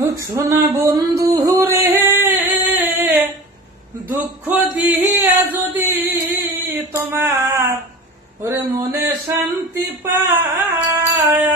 সোনা বন্ধু রে, দুঃখ দিয়া যদি তোমার ওরে মনে শান্তি পায়,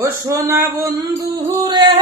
ও সোনা বন্ধু রে,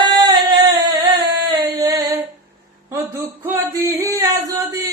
ও দুঃখ দিয়া যদি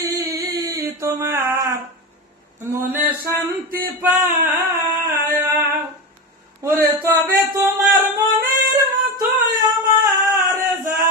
তোমার মনে শান্তি পায়, ওরে তবে তোমার মনের মতো আমার যা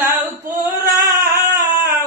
লাউ পোড়াও,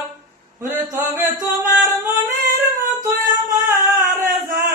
ওরে তবে তোমার মনের মতো আমার যা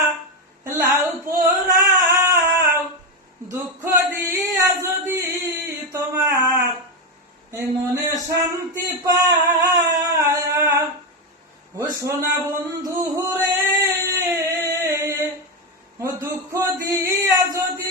লাউ পোড়াও, দুঃখ দিয়া যদি তোমার মনে শান্তি পায়, ও সোনা বন্ধু রে, ও দুঃখ দিয়া যদি